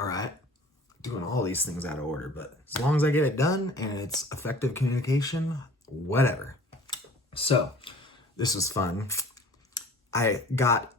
All right. Doing all these things out of order, but as long as I get it done and it's effective communication, whatever. So, this was fun. I got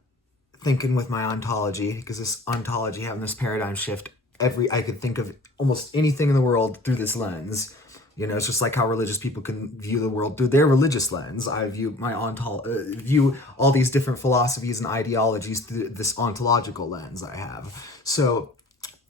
thinking with my ontology, because this ontology having this paradigm shift, I could think of almost anything in the world through this lens. You know, it's just like how religious people can view the world through their religious lens. I view view all these different philosophies and ideologies through this ontological lens I have. So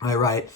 I write,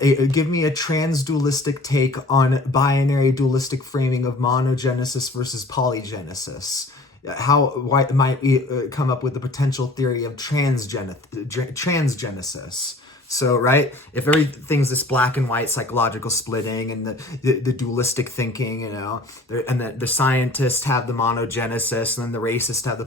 give me a transdualistic take on binary dualistic framing of monogenesis versus polygenesis. Why might we come up with the potential theory of transgenesis? So, right, if everything's this black and white psychological splitting and the dualistic thinking, you know, and the scientists have the monogenesis and then the racists have the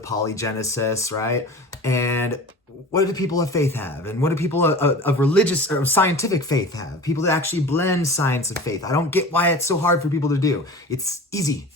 polygenesis, right? And what do people of faith have? And what do people of religious or scientific faith have? People that actually blend science and faith. I don't get why it's so hard for people to do. It's easy.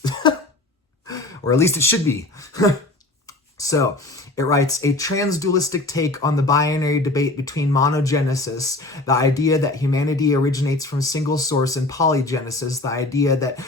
Or at least it should be. So, it writes, a transdualistic take on the binary debate between monogenesis, the idea that humanity originates from a single source, and polygenesis, the idea that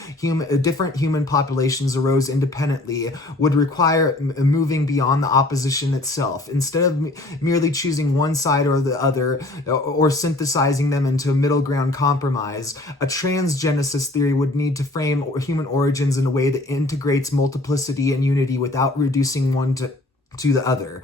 different human populations arose independently, would require moving beyond the opposition itself. Instead of merely choosing one side or the other, or synthesizing them into a middle ground compromise, a transgenesis theory would need to frame human origins in a way that integrates multiplicity and unity without reducing one to the other.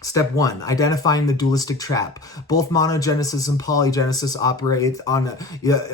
Step 1, identifying the dualistic trap. Both monogenesis and polygenesis operate on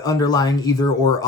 underlying either or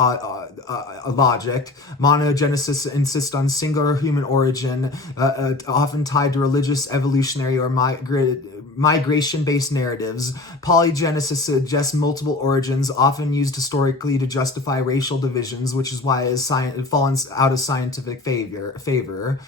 logic. Monogenesis insists on singular human origin, often tied to religious, evolutionary, or migration-based narratives. Polygenesis suggests multiple origins, often used historically to justify racial divisions, which is why it falls out of scientific favor.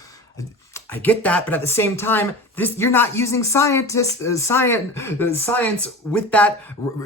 I get that, but at the same time, you're not using science with that,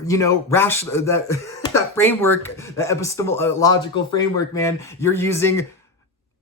you know, that framework, that epistemological framework, man. You're using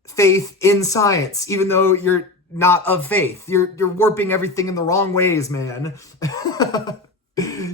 faith in science, even though you're not of faith. You're warping everything in the wrong ways, man.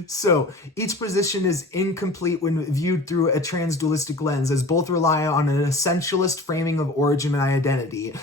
So, each position is incomplete when viewed through a transdualistic lens, as both rely on an essentialist framing of origin and identity,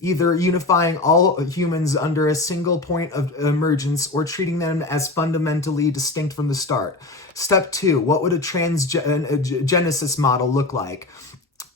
either unifying all humans under a single point of emergence or treating them as fundamentally distinct from the start. Step 2, what would a transgenesis model look like?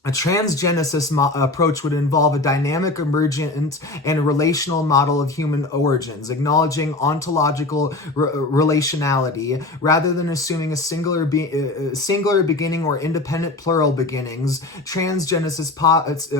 A transgenesis approach would involve a dynamic, emergent, and relational model of human origins, acknowledging ontological relationality rather than assuming a singular beginning or independent plural beginnings. Transgenesis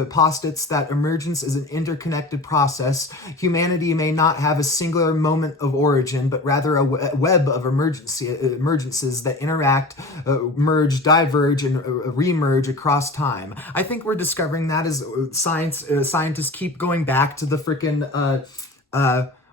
postulates that emergence is an interconnected process. Humanity may not have a singular moment of origin, but rather a web of emergences that interact, merge, diverge, and remerge across time. I think we're discovering that as scientists keep going back to the freaking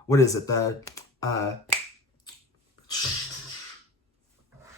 what is it,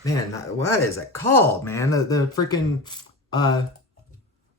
man, what is it called, man, the freaking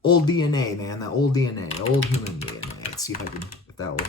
old DNA, man, that old DNA, old human DNA. Let's see if that will,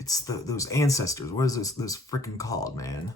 it's those ancestors. What is those freaking called, man?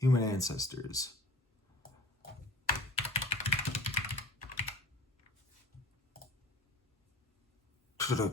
Human ancestors.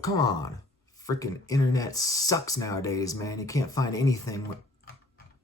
Come on. Freaking internet sucks nowadays, man. You can't find anything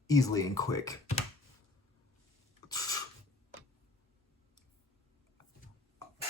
easily and quick.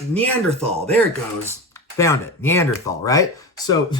Neanderthal. There it goes. Found it. Neanderthal, right? So,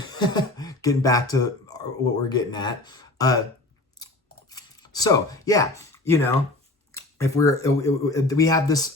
getting back to what we're getting at. So, yeah, you know, if we have this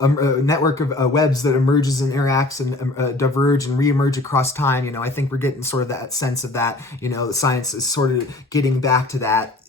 a network of webs that emerges and interacts and diverge and reemerge across time. You know, I think we're getting sort of that sense of that, you know, the science is sort of getting back to that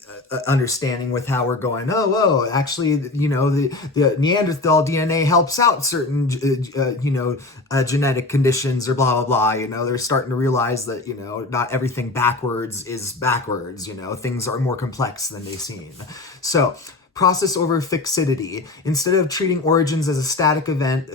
understanding with how we're going, oh, actually, you know, the Neanderthal DNA helps out certain, genetic conditions or blah, blah, blah. You know, they're starting to realize that, you know, not everything backwards is backwards. You know, things are more complex than they seem. So, process over fixity. Instead of treating origins as a static event,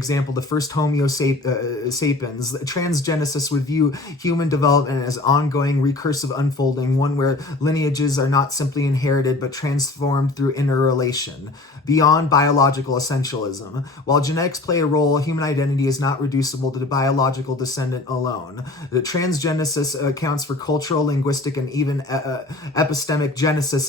example, the first Homo sapiens, transgenesis would view human development as ongoing recursive unfolding, one where lineages are not simply inherited but transformed through interrelation. Beyond biological essentialism, while genetics play a role, human identity is not reducible to the biological descendant alone. The transgenesis accounts for cultural, linguistic, and even epistemic genesis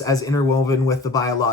as interwoven with the biological.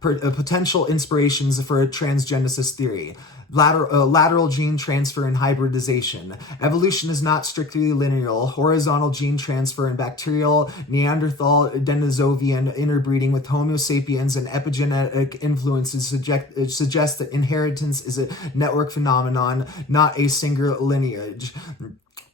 Potential inspirations for a transgenesis theory. Lateral gene transfer and hybridization. Evolution is not strictly linear. Horizontal gene transfer in bacterial, Neanderthal, Denisovian interbreeding with Homo sapiens and epigenetic influences suggest that inheritance is a network phenomenon, not a single lineage.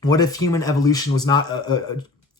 What if human evolution was not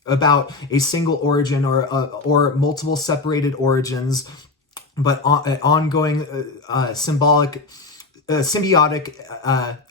about a single origin or multiple separated origins, but ongoing symbiotic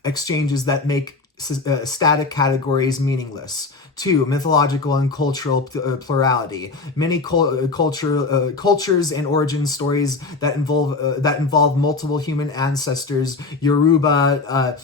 exchanges that make static categories meaningless? 2. Mythological and cultural plurality. Many cultures and origin stories that involve multiple human ancestors, Yoruba,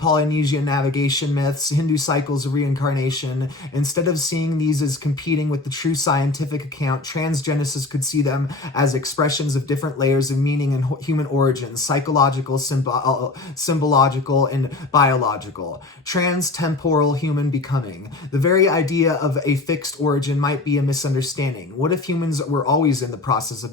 Polynesian navigation myths, Hindu cycles of reincarnation. Instead of seeing these as competing with the true scientific account, transgenesis could see them as expressions of different layers of meaning in human origins: psychological, symbological, and biological. Transtemporal human becoming. The very idea of a fixed origin might be a misunderstanding. What if humans were always in the process of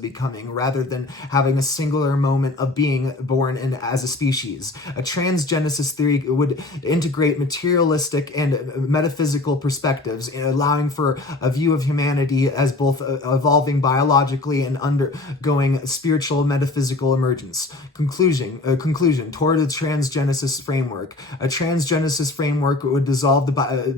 becoming, rather than having a singular moment of being born in as a species? A transgenesis theory would integrate materialistic and metaphysical perspectives, allowing for a view of humanity as both evolving biologically and undergoing spiritual metaphysical emergence. Conclusion toward the transgenesis framework. A transgenesis framework would dissolve the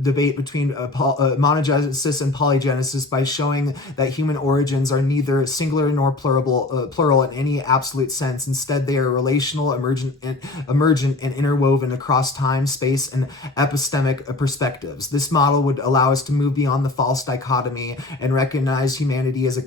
debate between monogenesis and polygenesis by showing that human origins are neither singular nor plural in any absolute sense. Instead, they are relational, emergent, and interwoven across time, space, and epistemic perspectives. This model would allow us to move beyond the false dichotomy and recognize humanity as a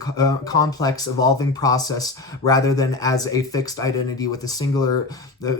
complex, evolving process rather than as a fixed identity with a singular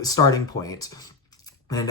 starting point. And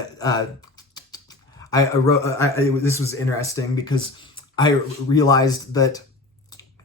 this was interesting because I realized that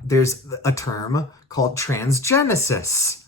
there's a term called transgenesis,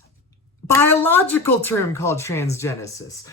biological term called transgenesis,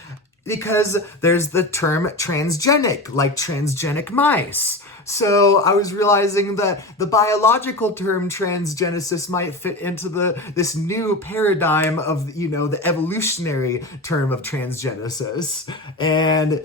because there's the term transgenic, like transgenic mice. So I was realizing that the biological term transgenesis might fit into this new paradigm of, the evolutionary term of transgenesis. And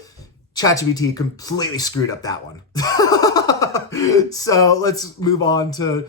ChatGPT completely screwed up that one. So let's move on to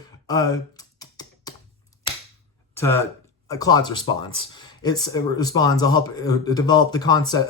Claude's response. It responds, I'll help develop the concept.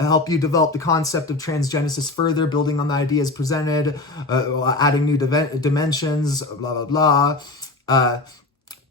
Help you develop the concept of transgenesis further, building on the ideas presented, adding new dimensions, blah blah blah.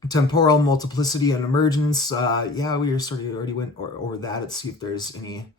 Temporal multiplicity and emergence. We already went over that. Let's see if there's any.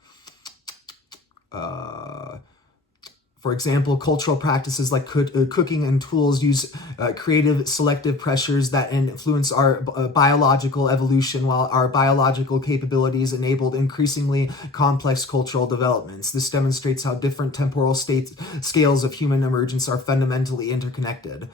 For example, cultural practices like cooking and tools use creative selective pressures that influence our biological evolution, while our biological capabilities enabled increasingly complex cultural developments. This demonstrates how different temporal scales of human emergence are fundamentally interconnected.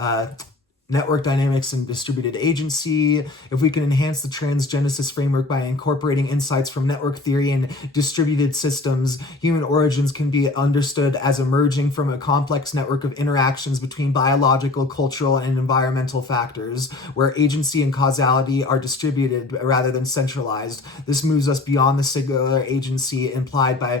Network dynamics and distributed agency. If we can enhance the transgenesis framework by incorporating insights from network theory and distributed systems, human origins can be understood as emerging from a complex network of interactions between biological, cultural, and environmental factors, where agency and causality are distributed rather than centralized. This moves us beyond the singular agency implied by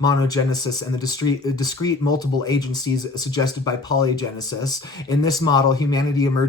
monogenesis and the discrete multiple agencies suggested by polygenesis. In this model, humanity emerges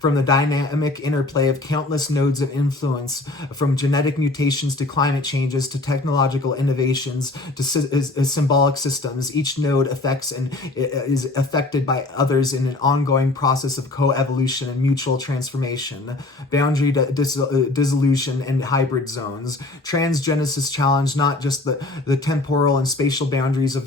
from the dynamic interplay of countless nodes of influence, from genetic mutations to climate changes to technological innovations to symbolic systems. Each node affects and is affected by others in an ongoing process of coevolution and mutual transformation. Boundary dissolution and hybrid zones. Transgenesis challenged not just the temporal and spatial boundaries of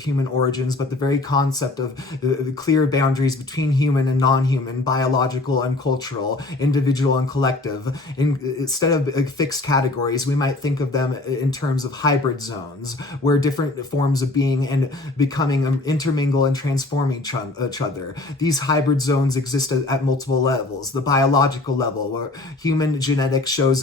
human origins, but the very concept of the clear boundaries between human and non-human human, biological and cultural, individual and collective. Instead of fixed categories, we might think of them in terms of hybrid zones, where different forms of being and becoming intermingle and transform each other. These hybrid zones exist at multiple levels. The biological level, where human genetics shows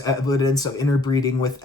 evidence of interbreeding with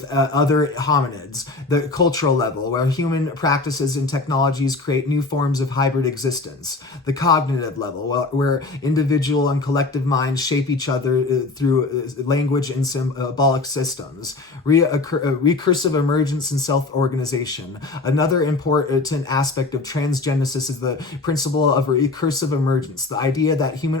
other hominids. The cultural level, where human practices and technologies create new forms of hybrid existence. The cognitive level, where individual and collective minds shape each other through language and symbolic systems. Recursive emergence and self-organization. Another important aspect of transgenesis is the principle of recursive emergence, the idea that human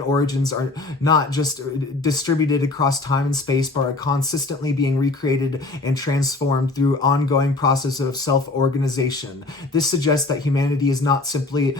origins are not just distributed across time and space, but are consistently being recreated and transformed through ongoing process of self-organization. This suggests that humanity is not simply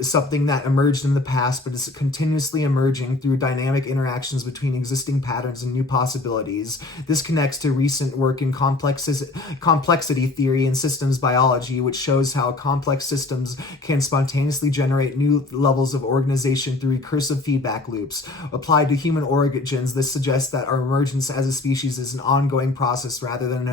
something that emerged in the past, but is continuously emerging through dynamic interactions between existing patterns and new possibilities. This connects to recent work in complexity theory and systems biology, which shows how complex systems can spontaneously generate new levels of organization through recursive feedback loops. Applied to human origins, this suggests that our emergence as a species is an ongoing process rather than a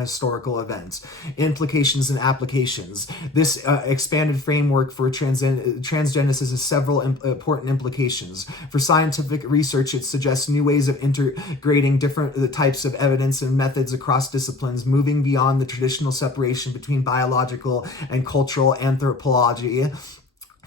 historical event. Implications and applications. This expanded framework for transgenesis has several important implications. For scientific research, it suggests new ways of integrating different types of evidence and methods across disciplines, moving beyond the traditional separation between biological and cultural anthropology.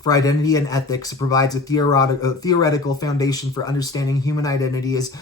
For identity and ethics, it provides a theoretical foundation for understanding human identity as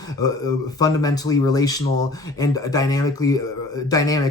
fundamentally relational and dynamic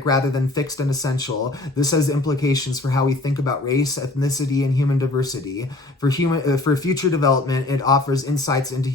rather than fixed and essential. This has implications for how we think about race, ethnicity, and human diversity. For future development, it offers insights into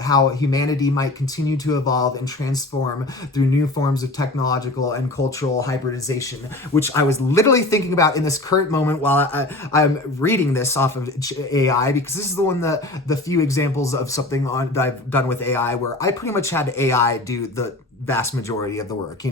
how humanity might continue to evolve and transform through new forms of technological and cultural hybridization, which I was literally thinking about in this current moment while I'm reading this off of AI, because this is the few examples of something that I've done with AI where I pretty much had AI do the vast majority of the work.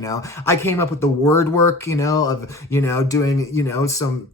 I came up with the word work, of doing some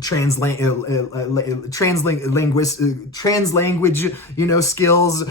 translanguage, skills,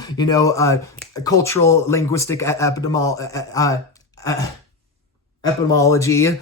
cultural linguistic etymology,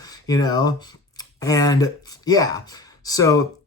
and yeah, so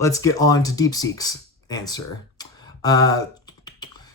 let's get on to DeepSeek's answer.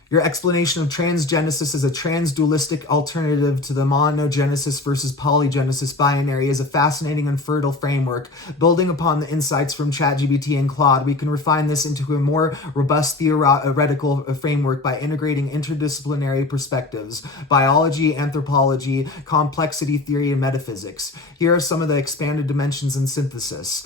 Your explanation of transgenesis as a transdualistic alternative to the monogenesis versus polygenesis binary is a fascinating and fertile framework. Building upon the insights from ChatGPT and Claude, we can refine this into a more robust theoretical framework by integrating interdisciplinary perspectives: biology, anthropology, complexity theory, and metaphysics. Here are some of the expanded dimensions in synthesis.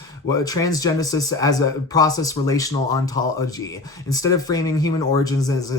Transgenesis as a process relational ontology. Instead of framing human origins as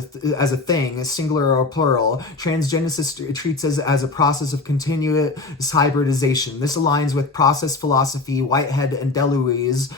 a thing, a singular or plural, transgenesis treats it as a process of continuous hybridization. This aligns with process philosophy, Whitehead and Deleuze,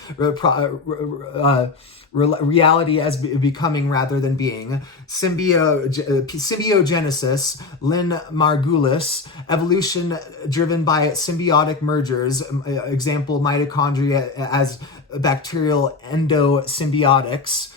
reality as becoming rather than being, symbiogenesis, Lynn Margulis, evolution driven by symbiotic mergers, example mitochondria as bacterial endosymbiotics,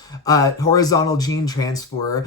horizontal gene transfer,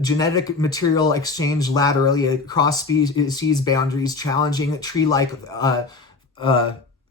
genetic material exchange laterally across species boundaries, challenging tree-like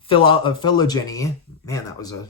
phylogeny. Man, that was a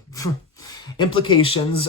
implications.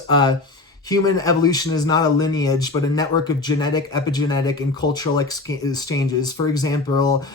Human evolution is not a lineage, but a network of genetic, epigenetic, and cultural exchanges. For example,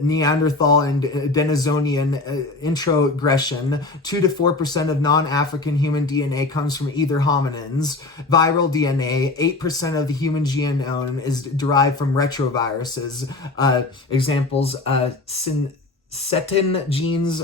Neanderthal and Denisonian introgression. 2 to 4% of non-African human DNA comes from either hominins. Viral DNA, 8% of the human genome is derived from retroviruses. Examples, Setin genes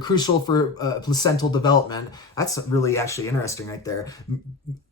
crucial for placental development. That's really actually interesting right there.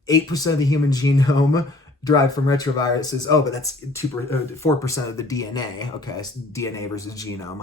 8% of the human genome derived from retroviruses. Oh, but that's 4% of the DNA. Okay, DNA versus genome.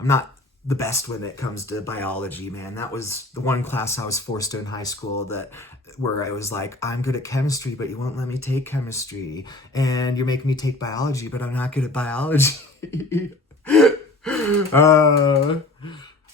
I'm not the best when it comes to biology, man. That was the one class I was forced to in high school where I was like, I'm good at chemistry, but you won't let me take chemistry. And you're making me take biology, but I'm not good at biology.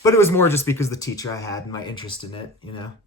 But it was more just because the teacher I had and my interest in it,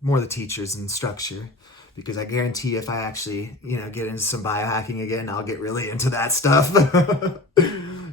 more the teachers and structure. Because I guarantee if I actually, get into some biohacking again, I'll get really into that stuff.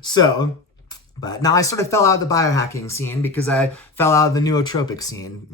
So, but now I sort of fell out of the biohacking scene because I fell out of the nootropic scene,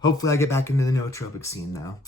Hopefully I get back into the nootropic scene now.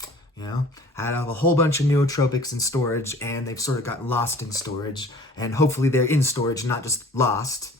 I have a whole bunch of nootropics in storage and they've sort of gotten lost in storage. And hopefully they're in storage, not just lost.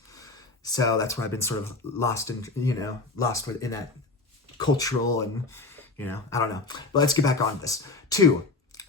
So that's where I've been sort of lost in, lost in that cultural and, I don't know. But let's get back on this. 2,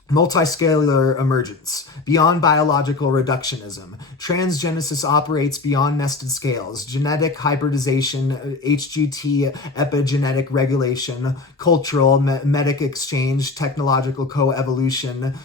multiscalar emergence. Beyond biological reductionism. Transgenesis operates beyond nested scales. Genetic hybridization, HGT, epigenetic regulation, cultural, medic exchange, technological co-evolution.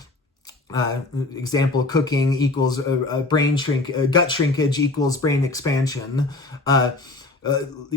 Example, cooking equals gut shrinkage equals brain expansion.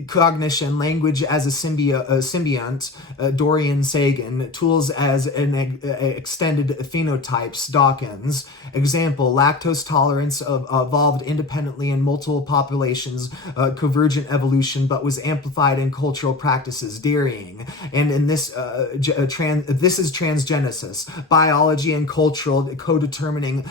Cognition, language as a symbiont, Dorian Sagan, tools as an extended phenotypes, Dawkins. Example, lactose tolerance evolved independently in multiple populations, convergent evolution, but was amplified in cultural practices, dairying. And in this, this is transgenesis, biology and cultural co-determining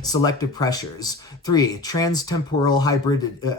selective pressures. 3, transtemporal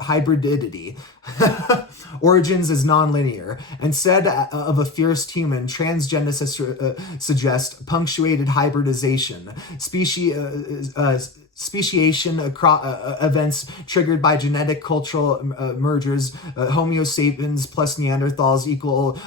hybridity. Origins is nonlinear. Instead of a fierce human, transgenesis suggests punctuated hybridization. Speciation events triggered by genetic cultural mergers, Homo sapiens plus Neanderthals equal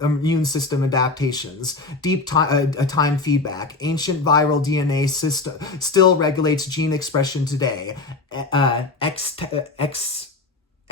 immune system adaptations, deep time feedback. Ancient viral DNA system still regulates gene expression today.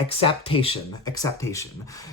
Acceptation.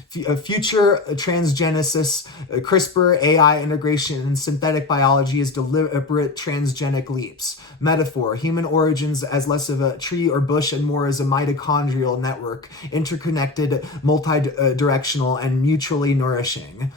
Future transgenesis, CRISPR, AI integration, and synthetic biology is deliberate transgenic leaps. Metaphor, human origins as less of a tree or bush and more as a mitochondrial network, interconnected, multi-directional, and mutually nourishing.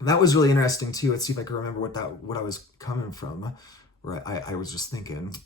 And that was really interesting too. Let's see if I can remember what I was coming from. Where I was just thinking.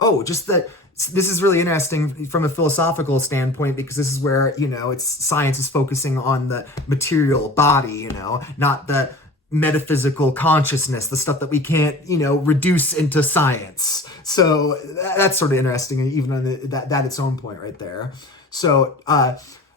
Oh, just that. This is really interesting from a philosophical standpoint because this is where, science is focusing on the material body, not the metaphysical consciousness, the stuff that we can't, reduce into science. So that's sort of interesting, even on that its own point right there. So,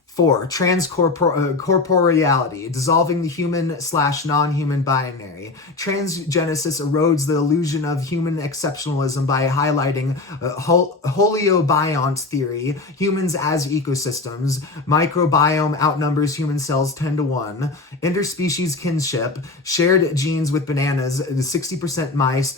4, transcorporeality, dissolving the human/non-human binary. Transgenesis erodes the illusion of human exceptionalism by highlighting holobiont theory, humans as ecosystems, microbiome outnumbers human cells 10 to 1, interspecies kinship, shared genes with bananas, 60% mice,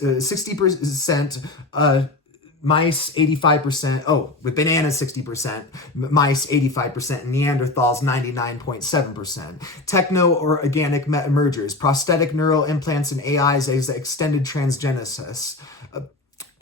60% mice 85%, with bananas 60%, mice 85%, and Neanderthals 99.7%. Techno-organic mergers, prosthetic neural implants and AIs as extended transgenesis.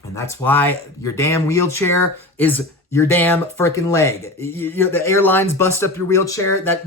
And that's why your damn wheelchair is your damn freaking leg. The airlines bust up your wheelchair, that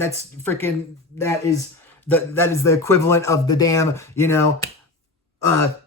is the equivalent of the damn,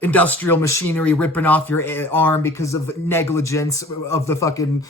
industrial machinery ripping off your arm because of negligence of the fucking,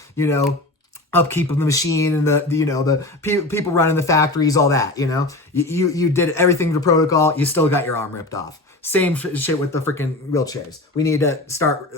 upkeep of the machine and the people running the factories, all that, you did everything to protocol, you still got your arm ripped off. Same shit with the freaking wheelchairs. We need to start,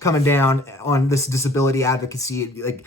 coming down on this disability advocacy, like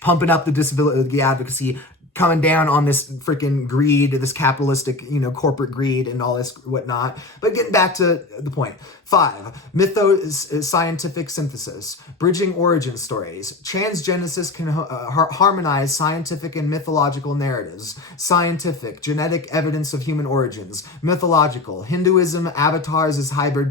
pumping up the disability advocacy, coming down on this freaking greed, this capitalistic, corporate greed and all this whatnot. But getting back to the point. 5, mytho-scientific synthesis, bridging origin stories. Transgenesis can harmonize scientific and mythological narratives. Scientific, genetic evidence of human origins. Mythological, Hinduism, avatars as hybrid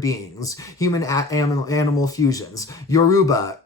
beings. Human-animal fusions. Yoruba,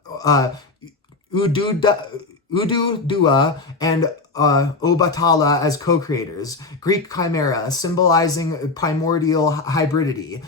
Ududua, and Obatala as co-creators. Greek chimera, symbolizing primordial hybridity.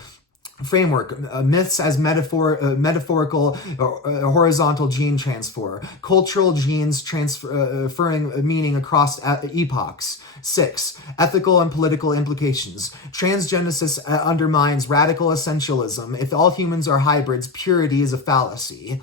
Framework, myths as metaphorical horizontal gene transfer. Cultural genes transferring meaning across epochs. 6, ethical and political implications. Transgenesis undermines radical essentialism. If all humans are hybrids, purity is a fallacy.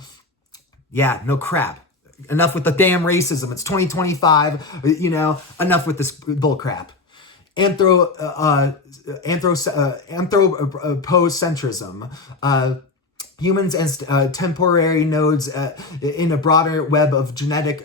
Yeah, no crap. enough with the damn racism. It's 2025, you know, enough with this bull crap. Anthropocentrism. Humans as temporary nodes in a broader web of genetic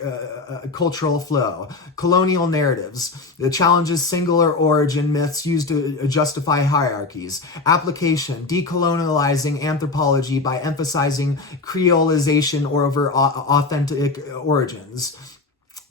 cultural flow. Colonial narratives. The challenges singular origin myths used to justify hierarchies. Application. Decolonializing anthropology by emphasizing creolization over authentic origins.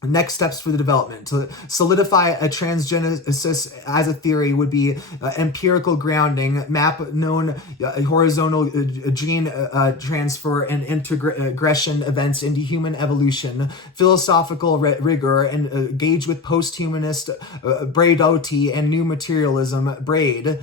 Next steps for the development. To solidify a transgenesis as a theory would be empirical grounding, map known horizontal gene transfer and integration events into human evolution, philosophical rigor, and gauge with post-humanist Braidoti and new materialism, Brad,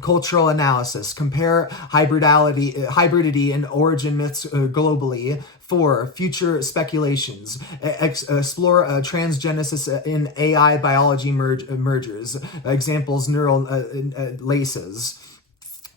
cultural analysis, compare hybridity and origin myths globally. 4. Future speculations. Explore transgenesis in AI biology mergers. Examples, neural laces.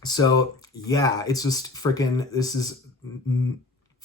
So, yeah, it's just this is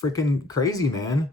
freaking crazy, man.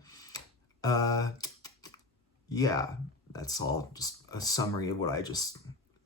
Yeah, that's all just a summary of what I just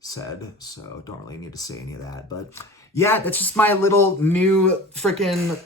said, so don't really need to say any of that. But yeah, that's just my little new freaking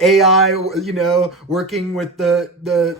AI, you know, working with the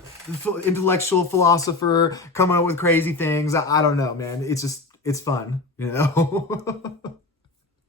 intellectual philosopher, coming up with crazy things. I don't know, man. It's fun, you know.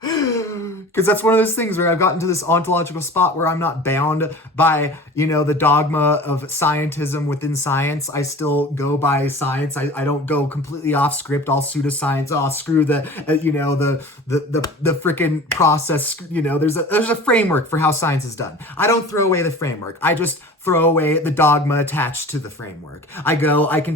Because that's one of those things where I've gotten to this ontological spot where I'm not bound by, you know, the dogma of scientism within science. I still go by science. I don't go completely off script, all pseudoscience. Oh, screw the, you know, the freaking process. You know, there's a framework for how science is done. I don't throw away the framework. I just throw away the dogma attached to the framework. I can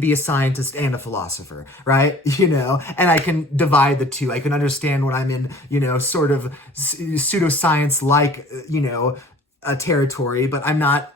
be a scientist and a philosopher, right? You know, and I can divide the two. I can understand when I'm in, you know, sort of pseudoscience-like, you know, a territory, but I'm not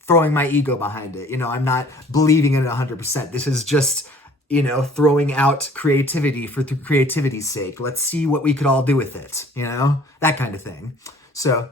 throwing my ego behind it. You know, I'm not believing in it 100%. This is just, you know, throwing out creativity for creativity's sake. Let's see what we could all do with it, you know, that kind of thing. So,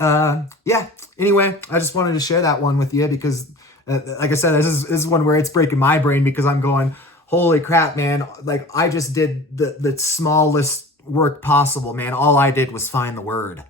yeah, anyway, I just wanted to share that one with you because, like I said, this is one where it's breaking my brain because I'm going, holy crap, man. Like, I just did the smallest work possible, man. All I did was find the word.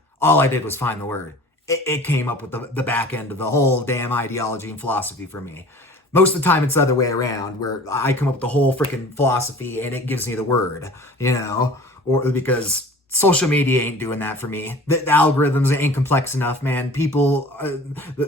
It came up with the back end of the whole damn ideology and philosophy for me. Most of the time it's the other way around, where I come up with the whole freaking philosophy and it gives me the word, you know, or because social media ain't doing that for me. The algorithms ain't complex enough, man. People,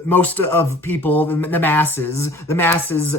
most of people, the masses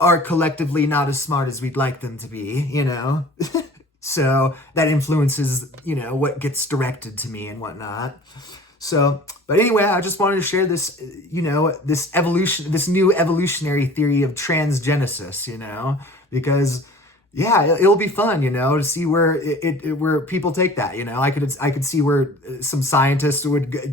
are collectively not as smart as we'd like them to be, you know. So that influences, you know, what gets directed to me and whatnot. So, but anyway, I just wanted to share this, you know, this new evolutionary theory of transgenesis, you know, because yeah, it'll be fun, you know, to see where where people take that, you know. I could see where some scientists would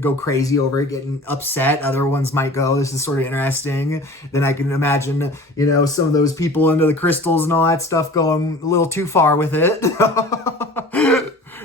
go crazy over it, getting upset. Other ones might go, this is sort of interesting. Then I can imagine, you know, some of those people into the crystals and all that stuff going a little too far with it.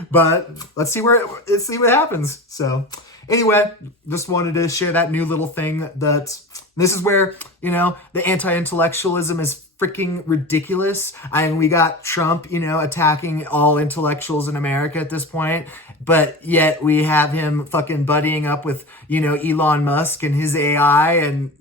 But let's see what happens. So anyway, just wanted to share that new little thing that this is where, you know, the anti-intellectualism is freaking ridiculous. And we got Trump, you know, attacking all intellectuals in America at this point, but yet we have him fucking buddying up with, you know, Elon Musk and his AI, and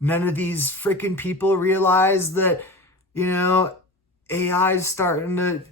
none of these freaking people realize that, you know, AI is starting to,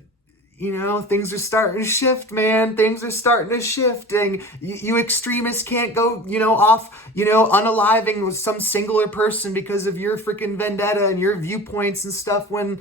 you know, things are starting to shift, man. Things are starting to shift, and you extremists can't go, you know, off, you know, unaliving with some singular person because of your freaking vendetta and your viewpoints and stuff when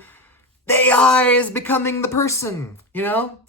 the AI is becoming the person, you know?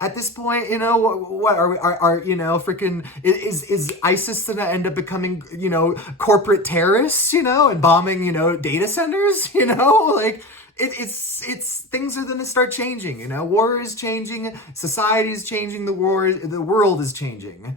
At this point, you know, what are you know, freaking, is ISIS gonna end up becoming, you know, corporate terrorists, you know, and bombing, you know, data centers, you know, like, it's things are gonna start changing, you know. War is changing, society is changing, the world is changing.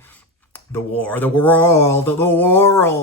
The world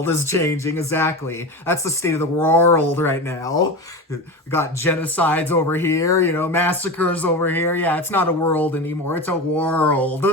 is changing, exactly. That's the state of the world right now. We got genocides over here, you know, massacres over here. Yeah, it's not a world anymore, it's a world.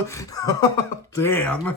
Damn.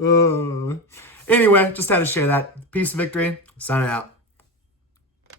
Anyway, just had to share that. Peace and victory. Signing out.